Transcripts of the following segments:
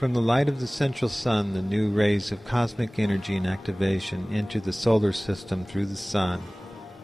From the light of the central sun, the new rays of cosmic energy and activation enter the solar system through the sun.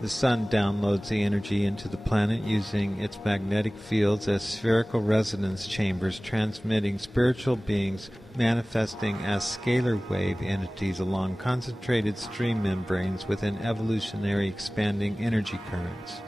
The sun downloads the energy into the planet using its magnetic fields as spherical resonance chambers, transmitting spiritual beings manifesting as scalar wave entities along concentrated stream membranes within evolutionary expanding energy currents.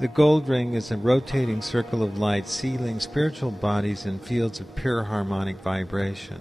The gold ring is a rotating circle of light sealing spiritual bodies in fields of pure harmonic vibration.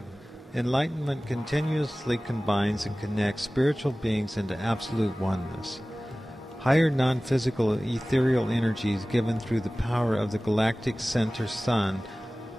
Enlightenment continuously combines and connects spiritual beings into absolute oneness. Higher non-physical ethereal energies given through the power of the galactic center sun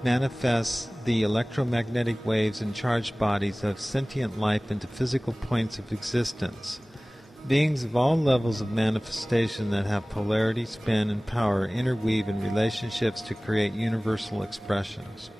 manifests the electromagnetic waves and charged bodies of sentient life into physical points of existence. Beings of all levels of manifestation that have polarity, spin, and power interweave in relationships to create universal expressions.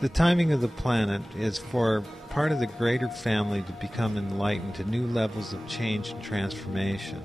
The timing of the planet is for part of the greater family to become enlightened to new levels of change and transformation.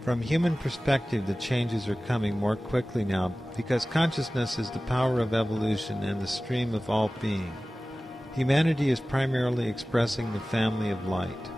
From human perspective, the changes are coming more quickly now because consciousness is the power of evolution and the stream of all being. Humanity is primarily expressing the family of light.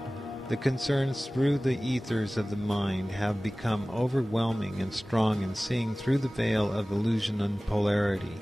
The concerns through the ethers of the mind have become overwhelming and strong in seeing through the veil of illusion and polarity.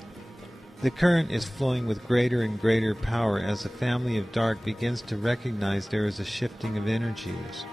The current is flowing with greater and greater power as the family of dark begins to recognize there is a shifting of energies.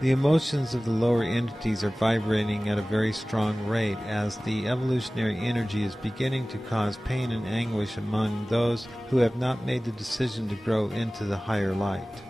The emotions of the lower entities are vibrating at a very strong rate as the evolutionary energy is beginning to cause pain and anguish among those who have not made the decision to grow into the higher light.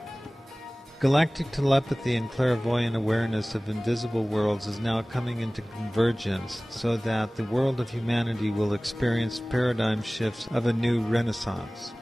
Galactic telepathy and clairvoyant awareness of invisible worlds is now coming into convergence so that the world of humanity will experience paradigm shifts of a new renaissance.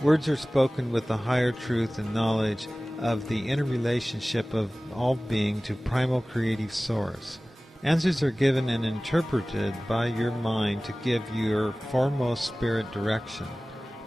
Words are spoken with the higher truth and knowledge of the interrelationship of all being to primal creative source. Answers are given and interpreted by your mind to give your foremost spirit direction.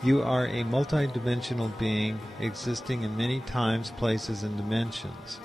You are a multidimensional being existing in many times, places, and dimensions.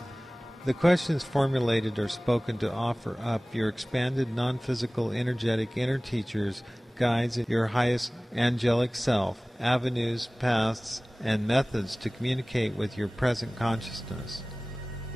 The questions formulated are spoken to offer up your expanded non-physical energetic inner teachers, guides, your highest angelic self, avenues, paths, and methods to communicate with your present consciousness.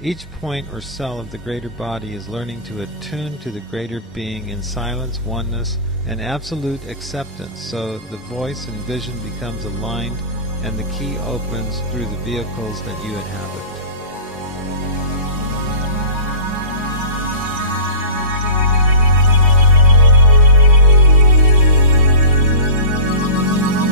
Each point or cell of the greater body is learning to attune to the greater being in silence, oneness, and absolute acceptance, so the voice and vision becomes aligned and the key opens through the vehicles that you inhabit.